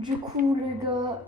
Du coup, les gars,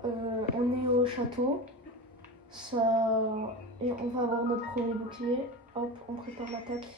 on est au château. Ça... Et on va avoir notre premier bouclier. Hop, on prépare l'attaque.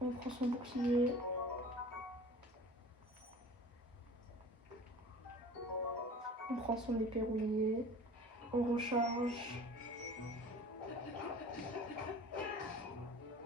On prend son bouclier. On prend son épée rouillée. On recharge.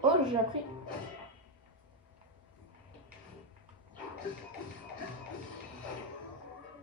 Oh, j'ai appris.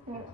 Ouais.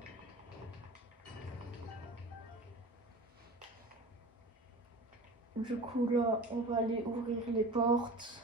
Du coup, là, on va aller ouvrir les portes.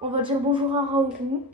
On va dire bonjour à Raoult.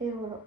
Et voilà.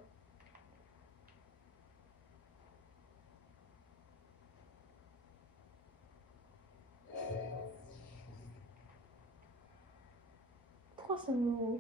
Pourquoi ça me...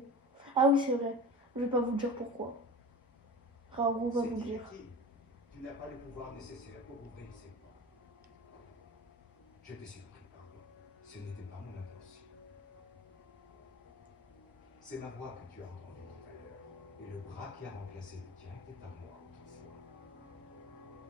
Ah oui, c'est vrai. Je vais pas vous dire pourquoi. Raoult va vous dire. Tu n'as pas le pouvoir nécessaire pour ouvrir ces portes. J'étais surpris, pardon. Ce n'était pas mon intention. C'est ma voix que tu as entendue tout à l'heure. Et le bras qui a remplacé le tien était à moi autrefois.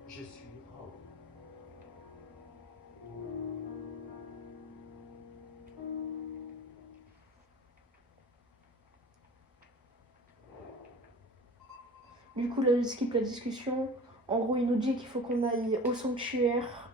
Je suis Raoul. Du coup, là, je skip la discussion. En gros, il nous dit qu'il faut qu'on aille au sanctuaire.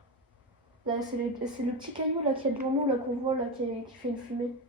Là, c'est le petit caillou là qui est devant nous, là qu'on voit, là qui fait une fumée.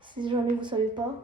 Si jamais vous savez pas.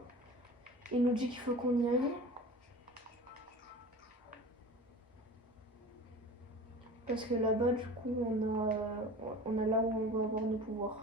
Il nous dit qu'il faut qu'on y aille. Parce que là-bas, du coup, on a là où on va avoir nos pouvoirs.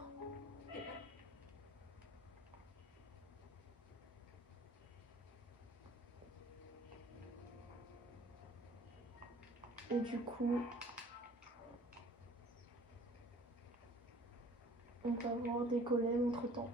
Et du coup, on va avoir des golems entre temps.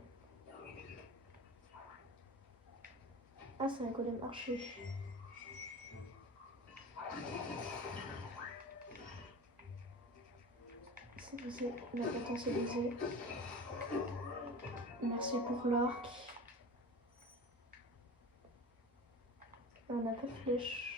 Ah, c'est un golem archer. C'est visé, la potence est visée. Merci pour l'arc. On n'a pas de flèche.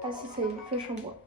Ah si, ça y est, flèche en bois.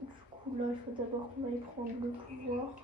Du coup, là, il faut d'abord qu'on aille prendre le pouvoir.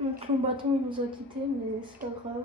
Donc le bâton, il nous a quittés, mais c'est pas grave.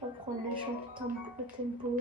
On va prendre les champs à tempo.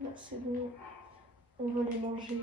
Là, c'est bon. On va les manger.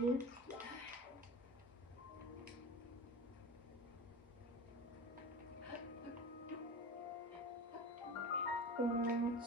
On monte.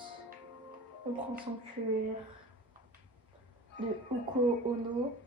On prend le sanctuaire de Uko Ono.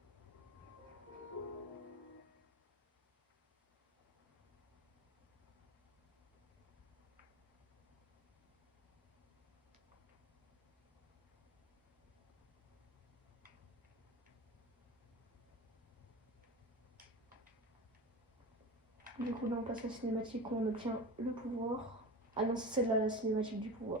Du coup, là, on passe à la cinématique où on obtient le pouvoir. Ah non, c'est celle-là, la cinématique du pouvoir.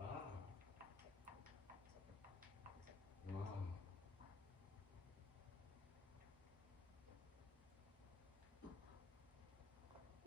Ah. Wow.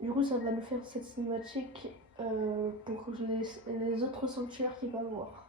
Du coup, ça va nous faire cette cinématique pour les autres sanctuaires qu'il va avoir.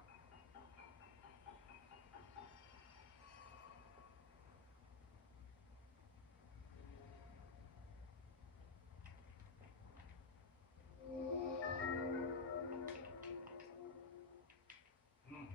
Hmm.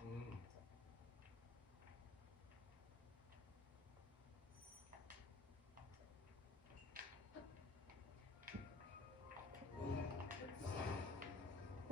Hmm.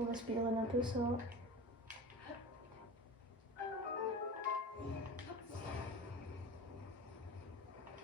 On va speedrun un peu ça.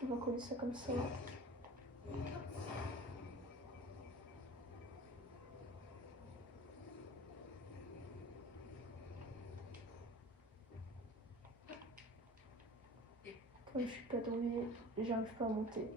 On va coller ça comme ça. Comme je suis pas douée, j'arrive pas à monter.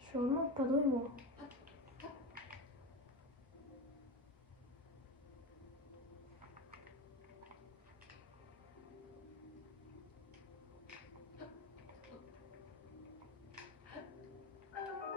Je suis vraiment pas douée moi.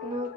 Hop.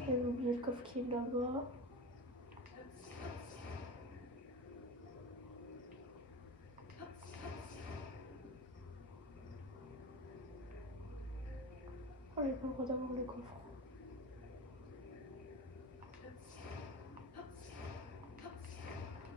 J'avais oublié le coffre qui est là-bas. Oh, j'ai pas le droit d'avoir le coffre.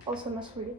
Oh, ça m'a saoulé.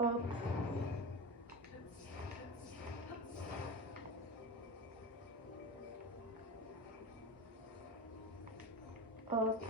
Hop. Hop.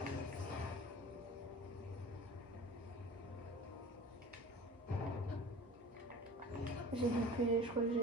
J'ai loupé, je crois qu'il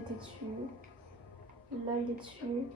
était dessus. Là, il est dessus.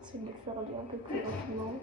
C'est de le faire aller un peu plus rapidement.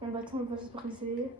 Mon bâton va se briser.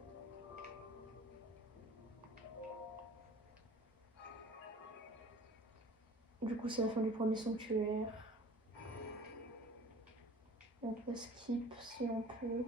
Du coup, c'est la fin du premier sanctuaire. On peut skip si on peut.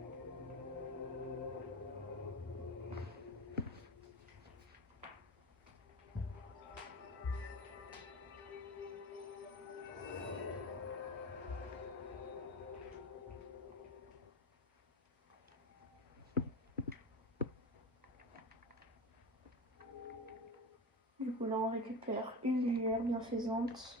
Du coup, là, on récupère une lumière bienfaisante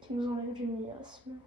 qui nous enlève du miasme.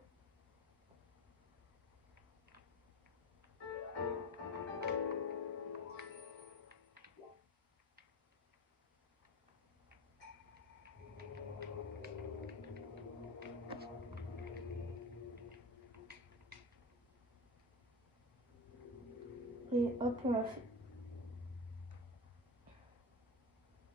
Et hop, on l'a fait.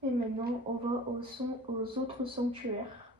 Et maintenant, on va aux autres sanctuaires.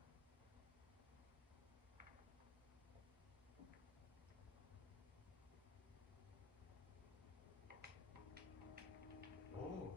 Oh,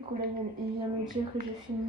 Du coup, là, il vient me dire que j'ai fini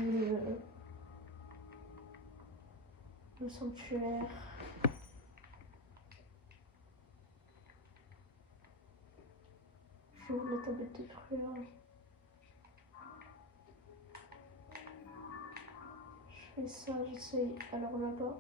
le sanctuaire. J'ouvre la tablette de truage. Je fais ça, j'essaye. Alors là-bas.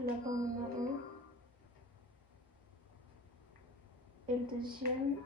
Là-bas, on en a un. Et le deuxième,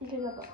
il est là-bas.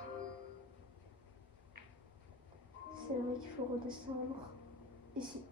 C'est vrai qu'il faut redescendre ici.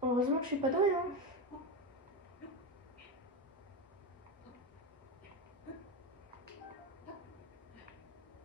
Heureusement que je suis pas douée, hein.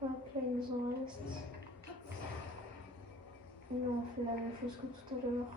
Hop, là, il nous en reste. Et on fait la même chose que tout à l'heure.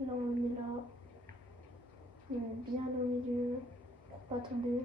Là, on le met là. On le met bien au milieu pour pas tomber.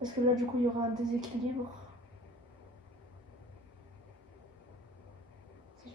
Parce que là, du coup, il y aura un déséquilibre.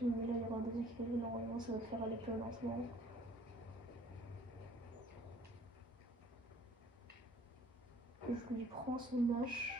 mais là il y aura un déséquilibre, normalement ça va faire aller plus lentement. Je lui prends son hache.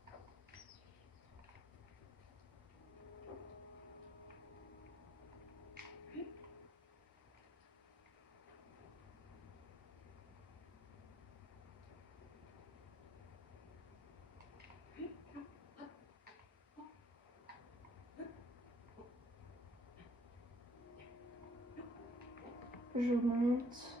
Je monte.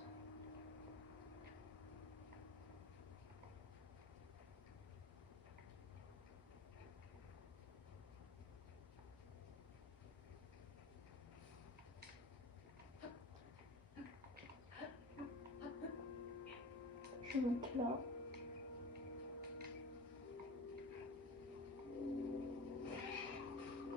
Je monte là.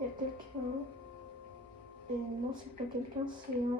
Il y a quelqu'un. Et non, c'est pas quelqu'un, c'est un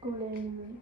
golem.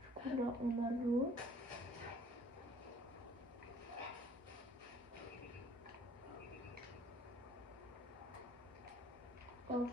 Du coup, là, on a l'eau. Hop.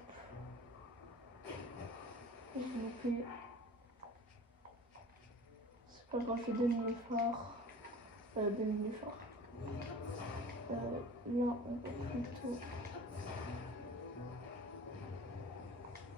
J'ai loupé. C'est pas grave, j'ai deux nénuphars. Deux nénuphars. Là, on va plutôt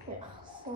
faire ça.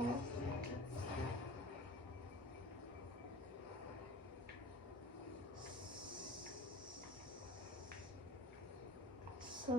Ça.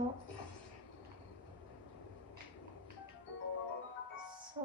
Ça.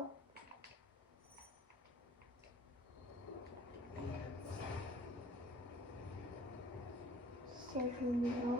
Ça, je le mets là.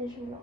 Et je là.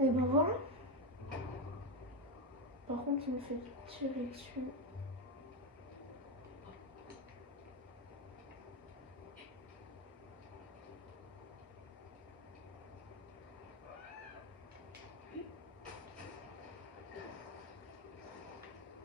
Et ben voilà. Par contre, il me fait tirer dessus.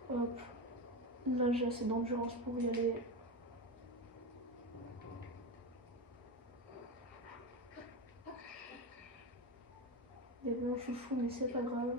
Hop. Là, j'ai assez d'endurance pour y aller. Des blancs chouchous, mais c'est pas grave.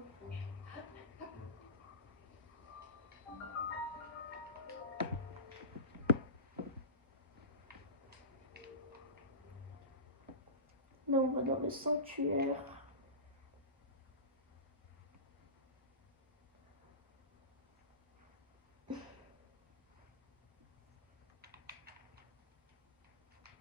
Là, on va dans le sanctuaire.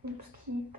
On skip.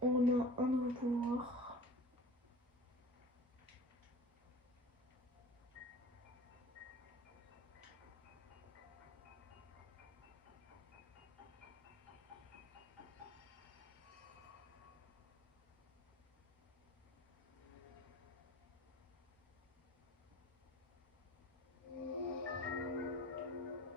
On a un nouveau pouvoir.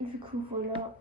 Du coup, voilà.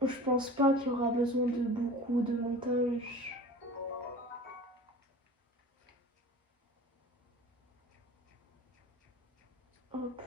Je pense pas qu'il y aura besoin de beaucoup de montage. Hop.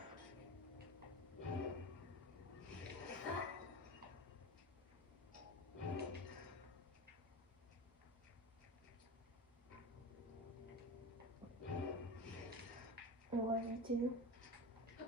On va éviter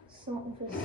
ça, on fait ça.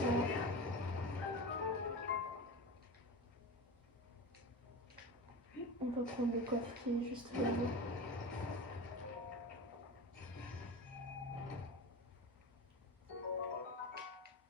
On va prendre le coffre qui est juste là.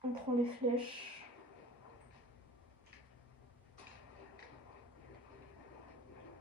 On prend les flèches.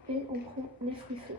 Et on prend les fruits feux.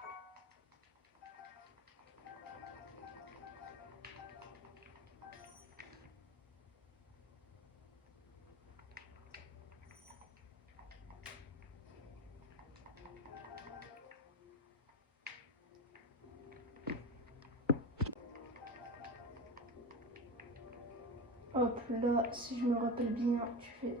Hop, là, si je me rappelle bien, tu fais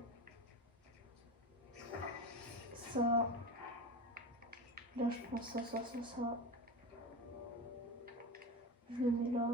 ça. Là, je prends ça, ça, ça, ça. Je le mets là.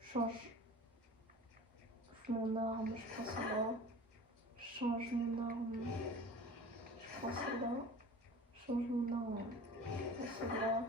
Change mon arme, je prends ça là. Change mon arme, je prends ça là. Change mon arme, je prends celle-là.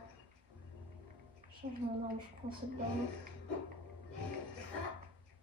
Change mon arme, je prends celle-là.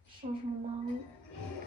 Change mon arme,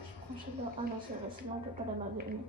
je prends celle-là. Ah non, c'est vrai, celle-là, on peut pas la maganer.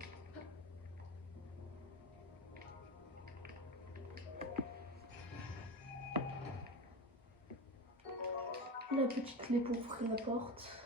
La petite clé pour ouvrir la porte.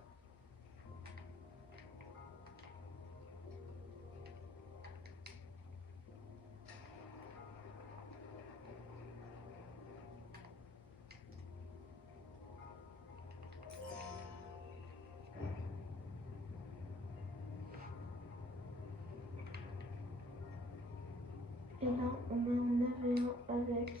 Et là, on en avait un avec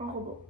un robot.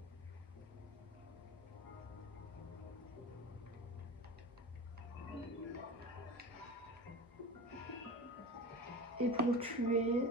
Et pour le tuer,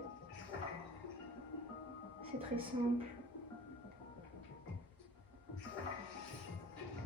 c'est très simple.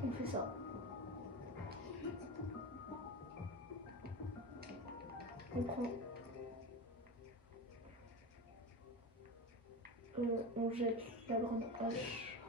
On fait ça. On prend. On jette la grande hache.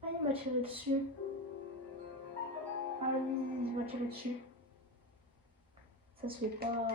Ah, il m'a tiré dessus. Ah, il m'a tiré dessus. Ça se fait pas.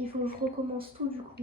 Il faut que je recommence tout du coup.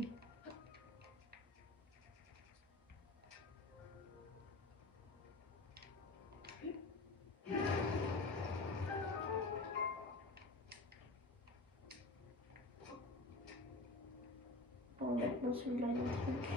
Bon, maintenant celui-là il y a un truc.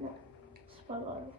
Non, c'est pas grave.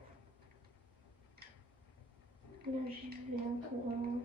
Là j'y vais en courant.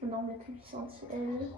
Mon arme la plus puissante c'est elle.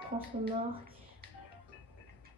Je prends son arc.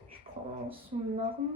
Je prends son arme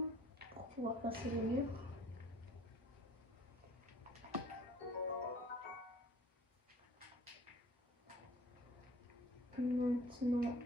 pour pouvoir passer le mur. Maintenant,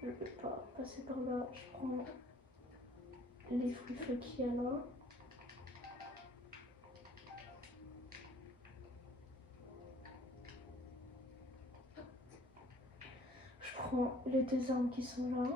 je ne peux pas passer par là. Je prends les fruits frais qu'il y a là. Je prends les deux armes qui sont là.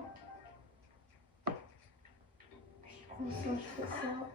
Je prends ça, je fais ça.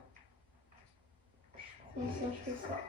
Je prends ça, je fais ça.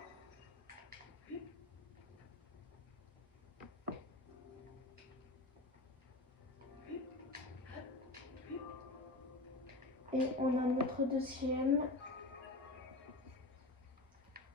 Et on a notre deuxième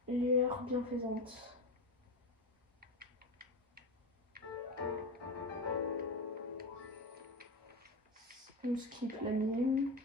lueur bienfaisante. On skip la mime.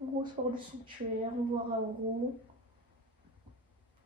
Gros sort du sanctuaire, on voit Raoru.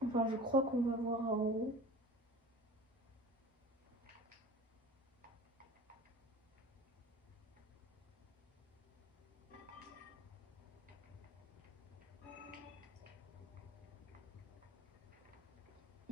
Enfin, je crois qu'on va voir Raoru.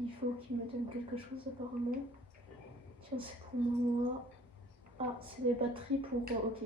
Il faut qu'il me donne quelque chose apparemment. Tiens, c'est pour moi. Ah, c'est les batteries pour... ok.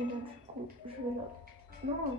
Et là, du coup, je vais là. Non.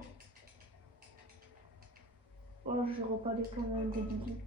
Oh, je repars les plans d'un débile.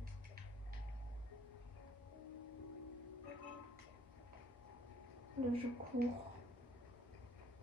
Là, je cours.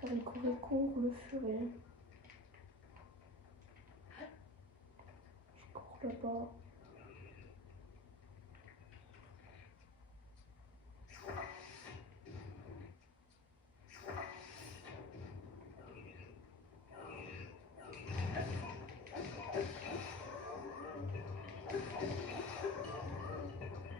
Car il court, le furet. Je cours là-bas.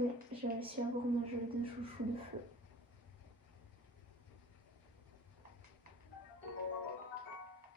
Oui, j'ai réussi à avoir ma jolie de chouchou de feu.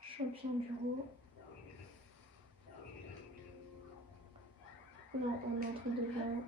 Champion du roi. Là, on entre devant.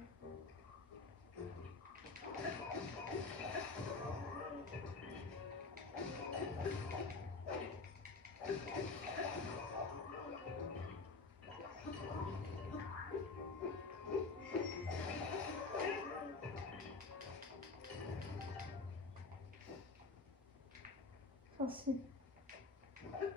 Enfin, si.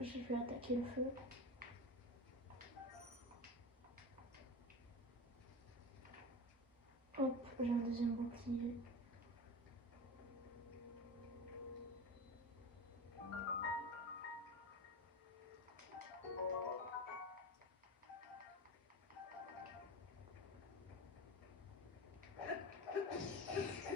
Je vais attaquer le feu. Hop, j'ai un deuxième bouclier.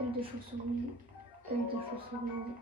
Œil de chauve-souris. Œil de chauve-souris.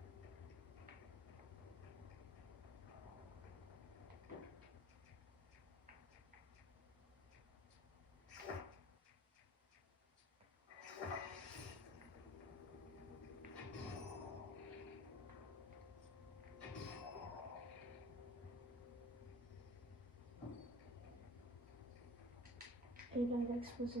Et là, il a explosé.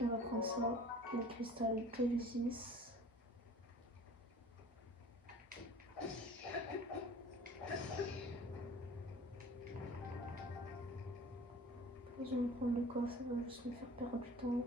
On va prendre ça. Le cristal Télusis. Je vais prendre le coffre, ça va juste me faire perdre du temps.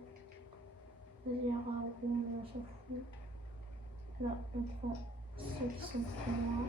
Vas-y, rond, on s'en fout. Là, on prend ceux qui sont pour moi.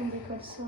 On décolle ça.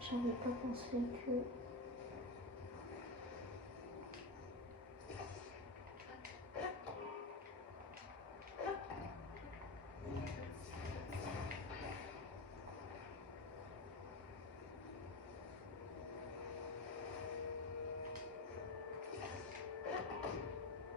J'avais pas pensé que...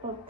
Hop.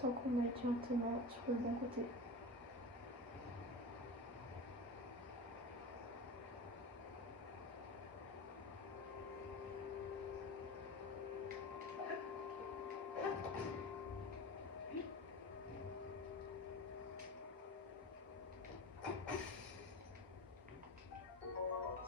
Tant qu'on met directement sur le bon côté.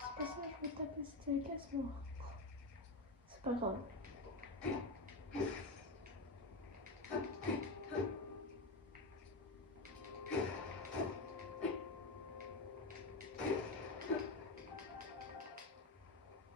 C'est pas ça, je vais taper, c'était les caisses noires. C'est pas grave.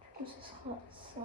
Du coup, ce sera ça.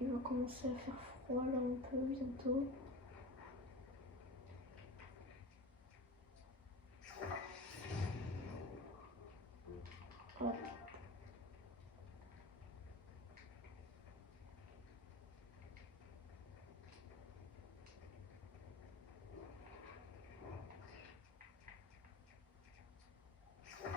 Il va commencer à faire froid là un peu bientôt. Hop.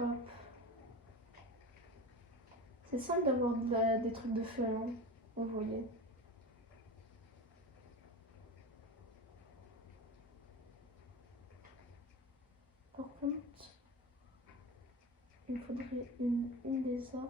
Hop. C'est C'est simple d'avoir des trucs de feu, hein, vous voyez. Par contre, il me faudrait une des armes.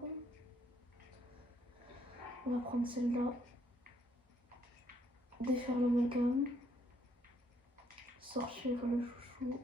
On va prendre celle-là. Défaire l'amalgame. Sortir le chouchou.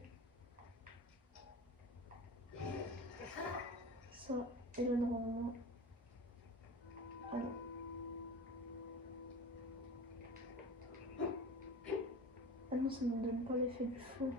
Ça, et là normalement. Ah non. Ah non, ça ne me donne pas l'effet du feu.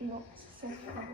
Non, c'est ça qu'il faut avoir.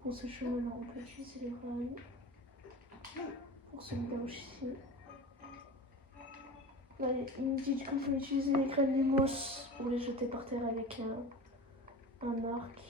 Pour ce chemin-là, on peut utiliser les rails. Pour celui-là aussi. Là, il me dit qu'on peut utiliser les graines d'Imos pour les jeter par terre avec un arc.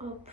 Hop.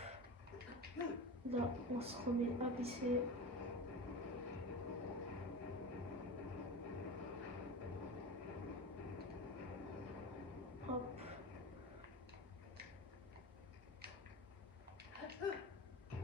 Là, on se remet à pisser. Hop.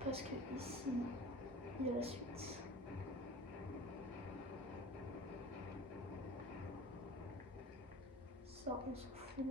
Parce que ici, il y a la suite. Ça, on s'en fout.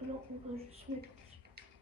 Là, on va juste mettre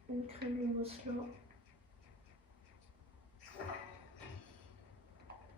une crème Lumos là.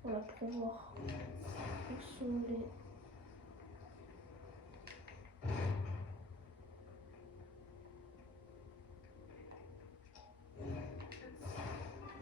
Voilà, pour voir où sont les...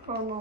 Oh non.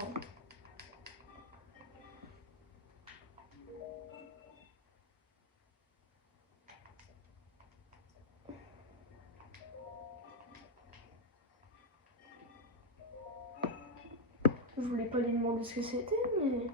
Je voulais pas lui demander ce que c'était, mais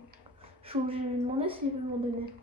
je suis obligée de lui demander s'il veut m'en donner.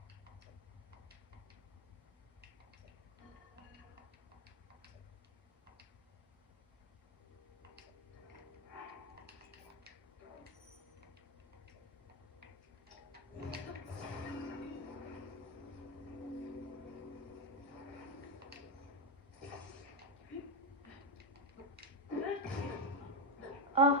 Ah,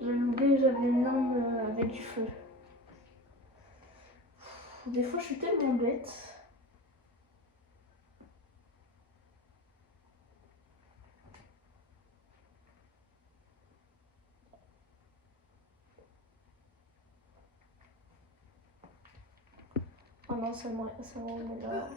j'avais oublié que j'avais une arme avec du feu. Des fois, je suis tellement bête. Oh non, ça me remet là.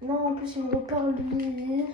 Non, en plus, il me reparle lui.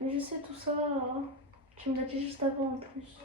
Mais je sais tout ça. Tu me l'as dit juste avant en plus.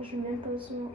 Je n'ai même pas besoin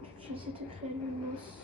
d'utiliser de créer le mousse.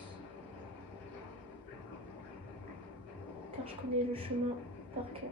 Car je connais le chemin par cœur.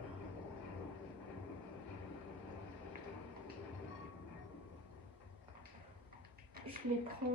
Je les prends.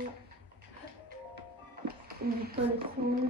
N'oublie pas les prendre.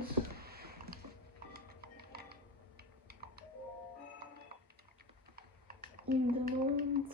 Il me demande.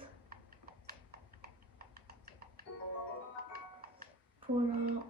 Voilà.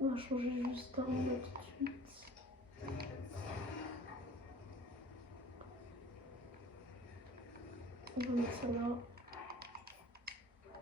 On va changer juste d'arme là tout de suite. On va mettre ça là.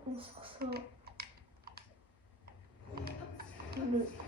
On sort ça.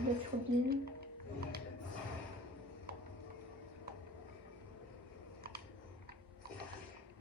La turbine.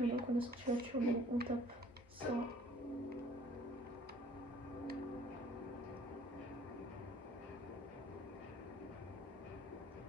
Et donc on a sorti la turbine, on tape ça.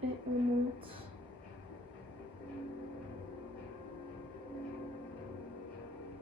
Et on monte.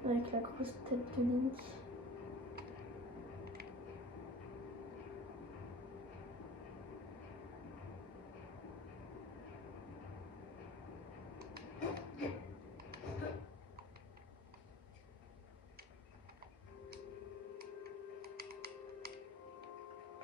Avec la grosse tête de Link.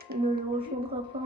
Tu ne le rejoindras pas.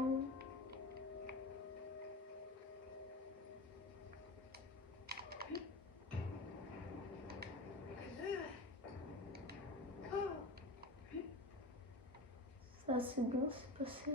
Ça c'est bon, c'est passé.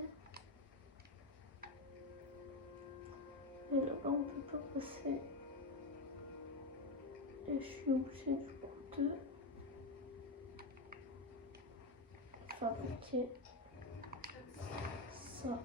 Et là on peut pas passer. Et je suis obligée du coup de fabriquer ça.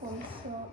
Prendre ça.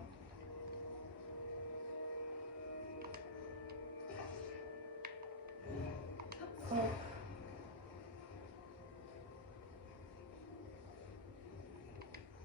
Hop.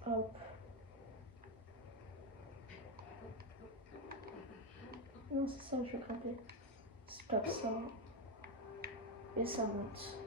Hop. Non, c'est ça, je vais grimper. Stop ça. Et ça monte.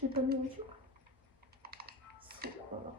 J'ai pas de nourriture. C'est voilà.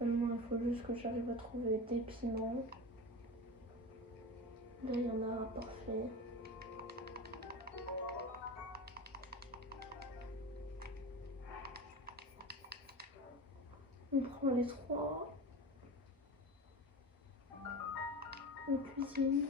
Maintenant, il faut juste que j'arrive à trouver des piments. Là, il y en a, parfait. On prend les trois. On cuisine.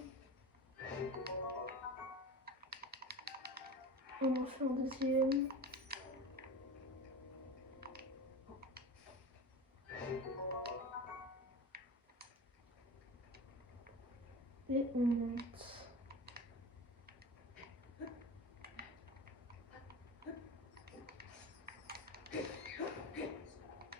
On en fait un deuxième. Et on monte.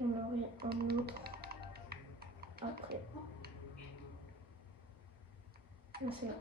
J'en aurai un autre après. Là, c'est là.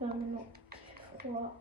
Là, maintenant, il fait froid.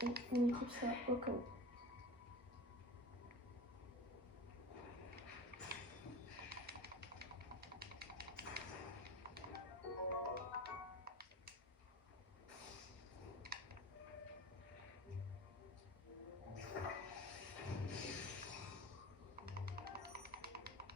Et on équipe ça au cas où.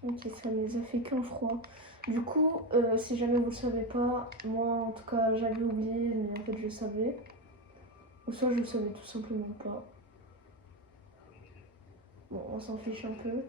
Ok, ça ne les a fait qu'un froid. Du coup, si jamais vous le savez pas, moi en tout cas j'avais oublié, mais en fait je savais. Ou soit je le savais tout simplement pas. Bon, on s'en fiche un peu.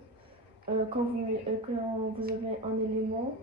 Quand vous avez un élément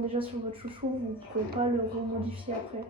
déjà sur votre chouchou, vous ne pouvez pas le remodifier après.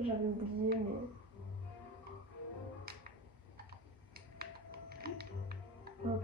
J'avais oublié, mais... Hop,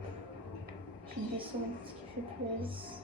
petite descente qui fait plaisir.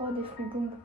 Oh, des fruits bombes.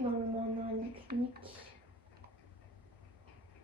Normalement, on a un clic.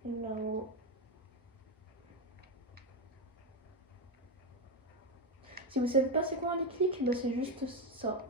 Là-haut. Si vous savez pas c'est quoi un clic, bah c'est juste ça.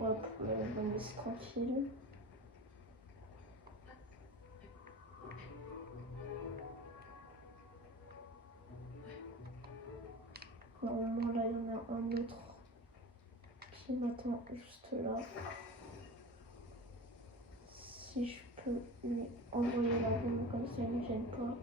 Hop, on va me laisser tranquille. qui m'attend juste là. Si je peux lui envoyer la bombe comme ça, il ne gêne pas.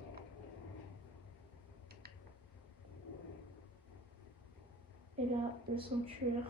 Et là, le sanctuaire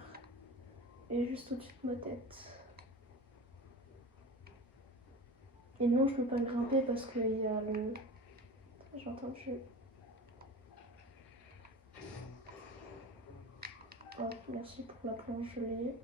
est juste au-dessus de ma tête. Et non, je peux pas grimper parce qu'il y a le... J'entends le jeu. Hop, merci pour la planche gelée.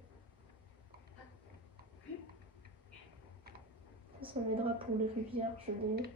Ça m'aidera pour les rivières gelées.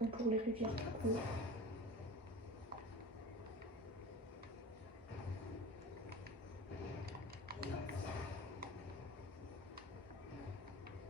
Ou pour les rivières tout court.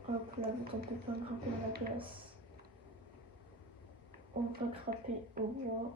Hop, là, vous tentez pas grimper à la glace. On va grimper au bois.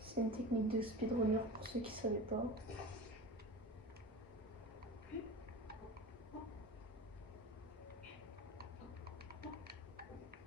C'est une technique de speedrunner pour ceux qui ne savaient pas.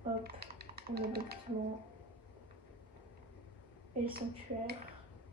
Hop, on a le bâtiment. Et le sanctuaire,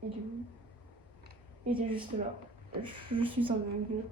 il est où? Il est juste là. Je suis aveugle.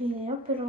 Et hop là.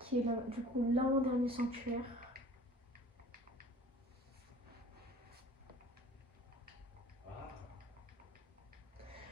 Qui est là, du coup, l'avant-dernier sanctuaire.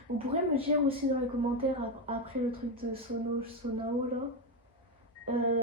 Vous pourrez me dire aussi dans les commentaires, après le truc de Sonao là,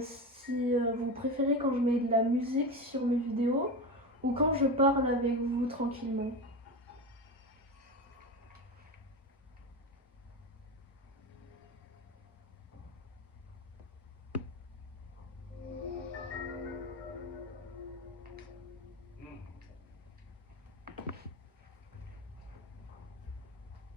si vous préférez quand je mets de la musique sur mes vidéos ou quand je parle avec vous tranquillement.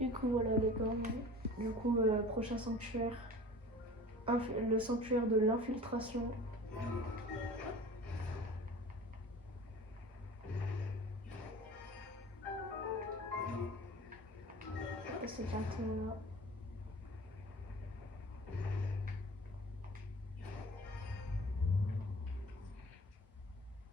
Du coup, voilà les gars. Du coup, prochain sanctuaire, le sanctuaire de l'infiltration. Et c'est bientôt là.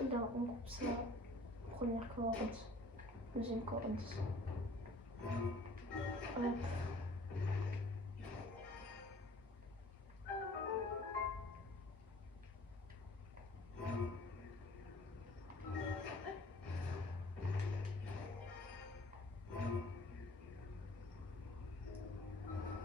Et là, on coupe ça. Première corde, deuxième corde. Hop.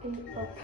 Et hop.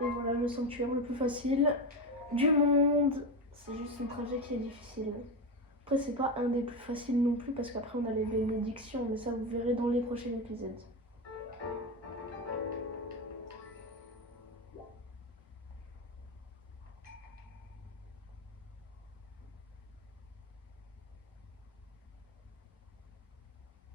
Et voilà le sanctuaire le plus facile du monde. C'est juste une trajet qui est difficile. Après, c'est pas un des plus faciles non plus parce qu'après on a les bénédictions, mais ça vous verrez dans les prochains épisodes.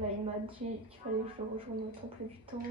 Là, il m'a dit qu'il fallait que je le rejoigne au temple du temps.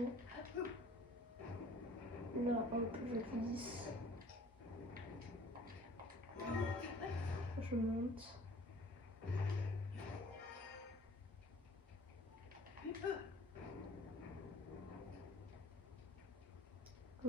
Là, hop, je glisse. Je monte.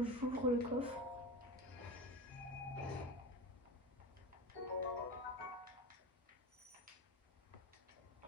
J'ouvre le coffre.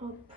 Hop.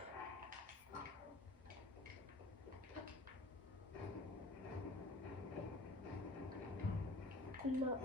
Là,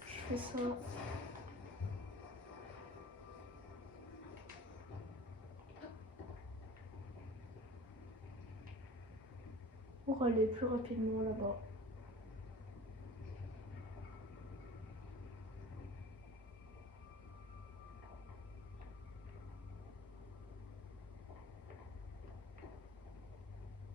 je fais ça. Pour aller plus rapidement là-bas.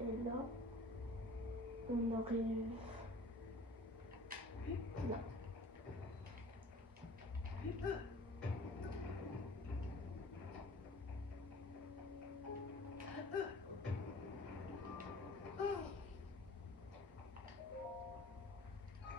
Et là, on arrive là.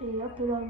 Et hop là.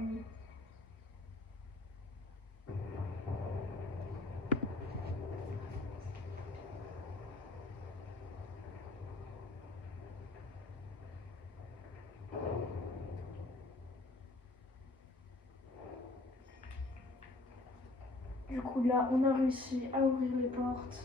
Du coup là, on a réussi à ouvrir les portes.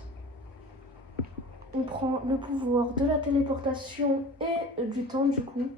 On prend le pouvoir de la téléportation et du temps du coup.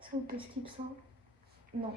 Est-ce qu'on peut skip ça? Non.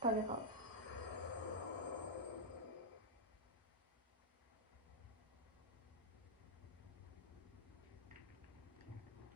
Pas grave.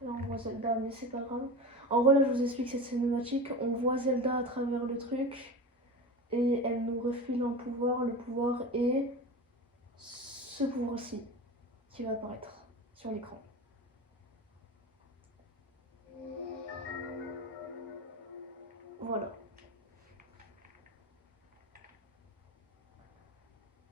Là on voit Zelda, mais c'est pas grave. En gros là je vous explique cette cinématique. On voit Zelda à travers le truc. Et elle nous refile un pouvoir. Le pouvoir est ce pouvoir-ci qui va apparaître sur l'écran. Voilà.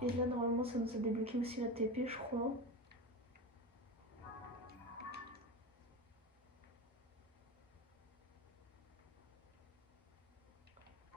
Et là normalement ça nous a débloqué aussi la TP je crois.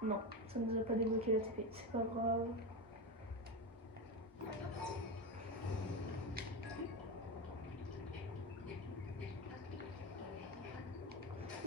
Non, ça nous a pas débloqué la TP, c'est pas grave.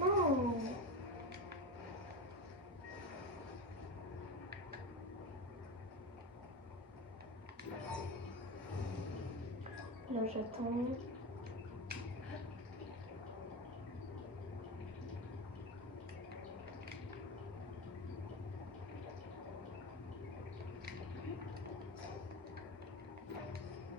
Non. Là j'attends.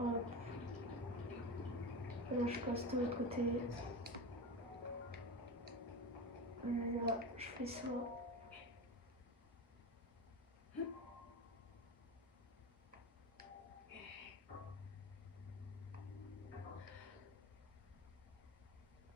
Hop. Là je passe de l'autre côté. Là je fais ça.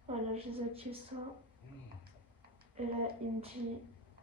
Voilà, je désactive ça. Et là il me dit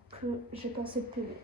que j'ai pas assez de PV.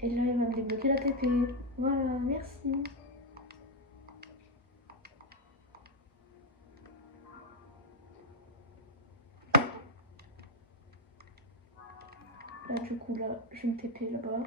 Et là il va me débloquer la TP. Voilà, merci. Là du coup là je vais me TP là-bas.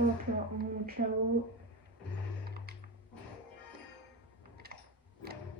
Hop là, on monte là-haut.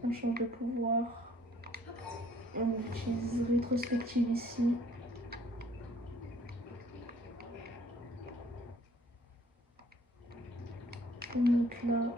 On change de pouvoir. On utilise rétrospective ici. On monte là.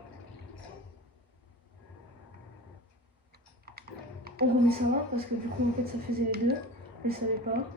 On remet ça parce que du coup en fait ça faisait les deux. Je ne savais pas.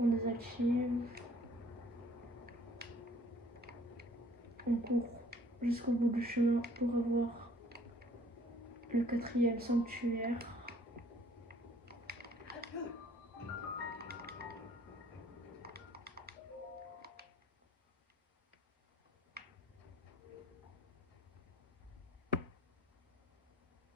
On désactive. On court jusqu'au bout du chemin pour avoir le 4e sanctuaire.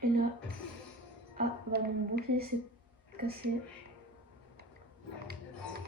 Et là, ah bah mon bouclier s'est cassé.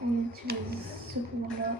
On utilise ce pouvoir là.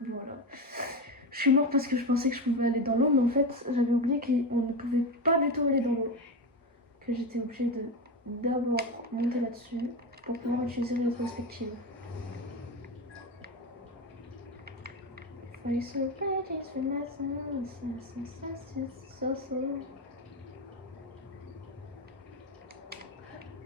Voilà. Je suis morte parce que je pensais que je pouvais aller dans l'eau, mais en fait j'avais oublié qu'on ne pouvait pas du tout aller dans l'eau. Que j'étais obligée de d'abord monter là-dessus pour pouvoir utiliser la rétrospective.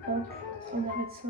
Hop, on arrête ça.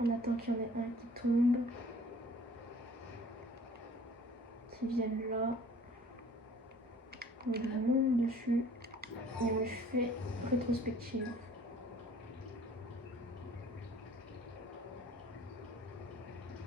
On attend qu'il y en ait un qui tombe. Qui vienne là. On lui monte dessus. Et on lui fait rétrospective.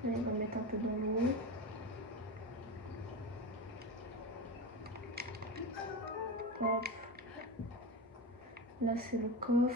Là, il va mettre un peu dans l'eau. Hop. Là, c'est le coffre.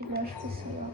Et là, je fais ça là.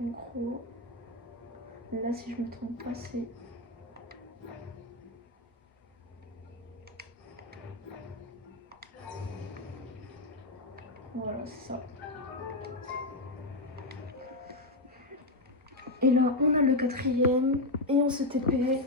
En gros, là, si je me trompe pas, c'est... Voilà, c'est ça. Et là, on a le 4e et on se TP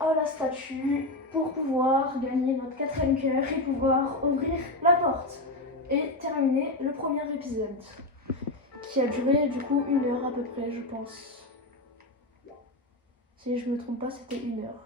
à la statue pour pouvoir gagner notre 4e cœur et pouvoir ouvrir la porte et terminer le premier épisode qui a duré du coup 1 heure à peu près, je pense. Si je me trompe pas, c'était 1 heure.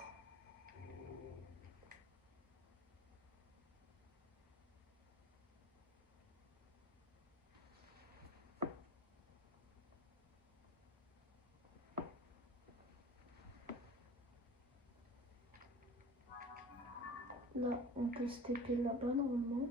Là, on peut se TP là-bas normalement.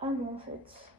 Ah non, en fait.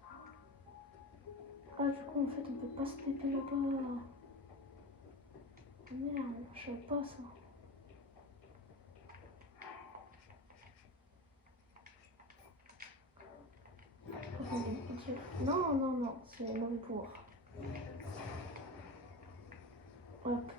Ah, du coup, en fait, on peut pas se TP là-bas. Merde, je savais pas ça. Non, non, non, c'est mauvais pouvoir. Hop,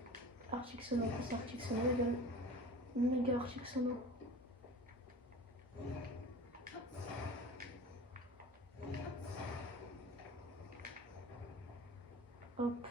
Arctic Sono plus Arctic Sono égale méga Arctic Sono. Hop.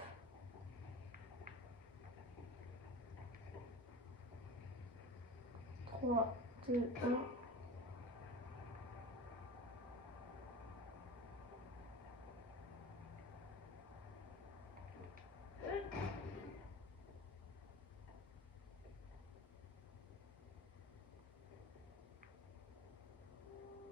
Trois, deux, un.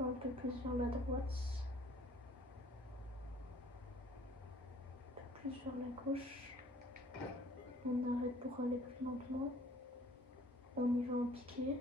Un peu plus vers la droite. Un peu plus vers la gauche. On arrête pour aller plus lentement. On y va en piqué.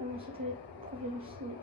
Alors c'était pour vérifier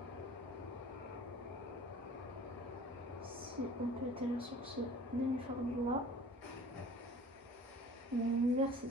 si on peut atterrir sur ce nénuphar là. Merci.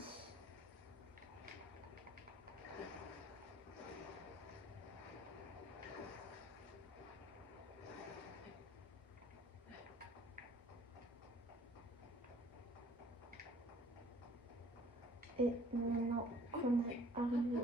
Et maintenant qu'on est arrivé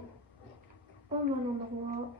au bon endroit,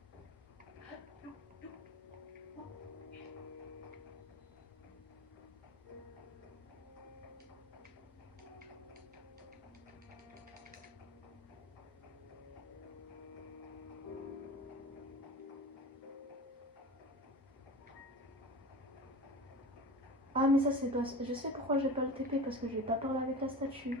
ah mais ça c'est pas... Je sais pourquoi j'ai pas le TP, parce que j'ai pas parlé avec la statue.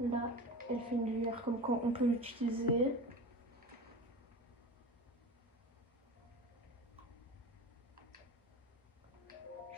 Là, elle fait une lumière comme quand on peut l'utiliser.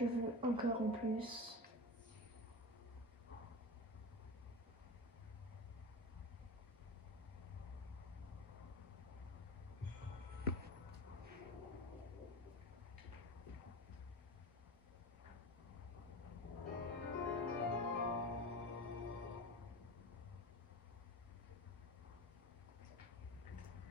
Je veux un cœur en plus.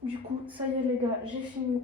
Du coup, ça y est les gars, j'ai fini.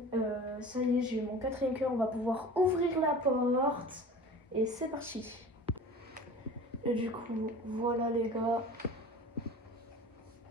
Ça y est, j'ai eu mon 4e cœur. On va pouvoir ouvrir la porte. Et c'est parti. Et du coup, voilà les gars.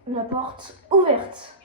La porte ouverte.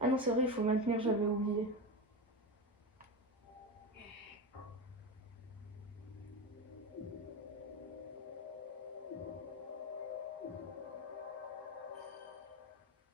Ah non, c'est vrai, il faut maintenir, j'avais oublié.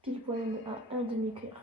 Pile poil à un demi-cœur.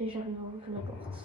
Et j'arrive à ouvrir la porte.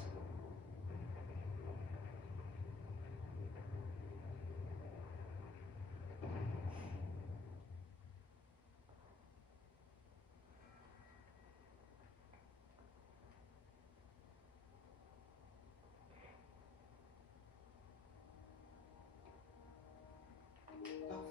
Parfait.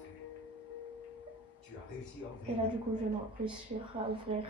Tu as réussi à ouvrir. Et là, du coup, je viens de réussir à ouvrir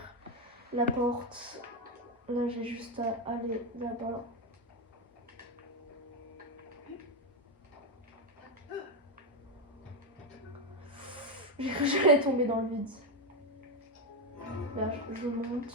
la porte. Là, j'ai juste à aller là-bas. J'ai cru que j'allais tomber dans le vide. Là, je monte.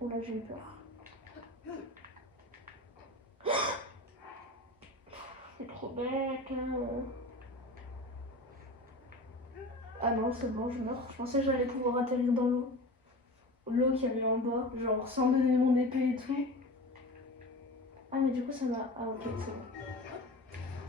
Oh là, j'ai eu peur. C'est trop bête. Ah non, c'est bon, je meurs. Je pensais que j'allais pouvoir atterrir dans l'eau. L'eau qui avait en bas, genre sans donner mon épée et tout. Ah mais du coup ça m'a... Ah ok, c'est bon.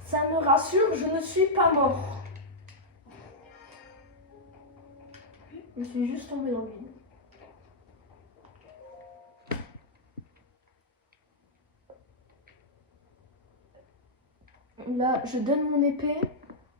Ça me rassure, je ne suis pas mort. Je suis juste tombée dans le vide. Là, je donne mon épée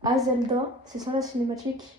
à Zelda. C'est ça la cinématique.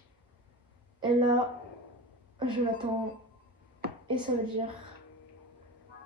Et là, je l'attends. Et ça veut dire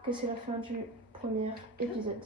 que c'est la fin du premier épisode.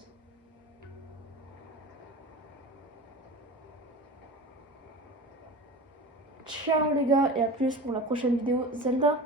Ciao les gars et à plus pour la prochaine vidéo Zelda.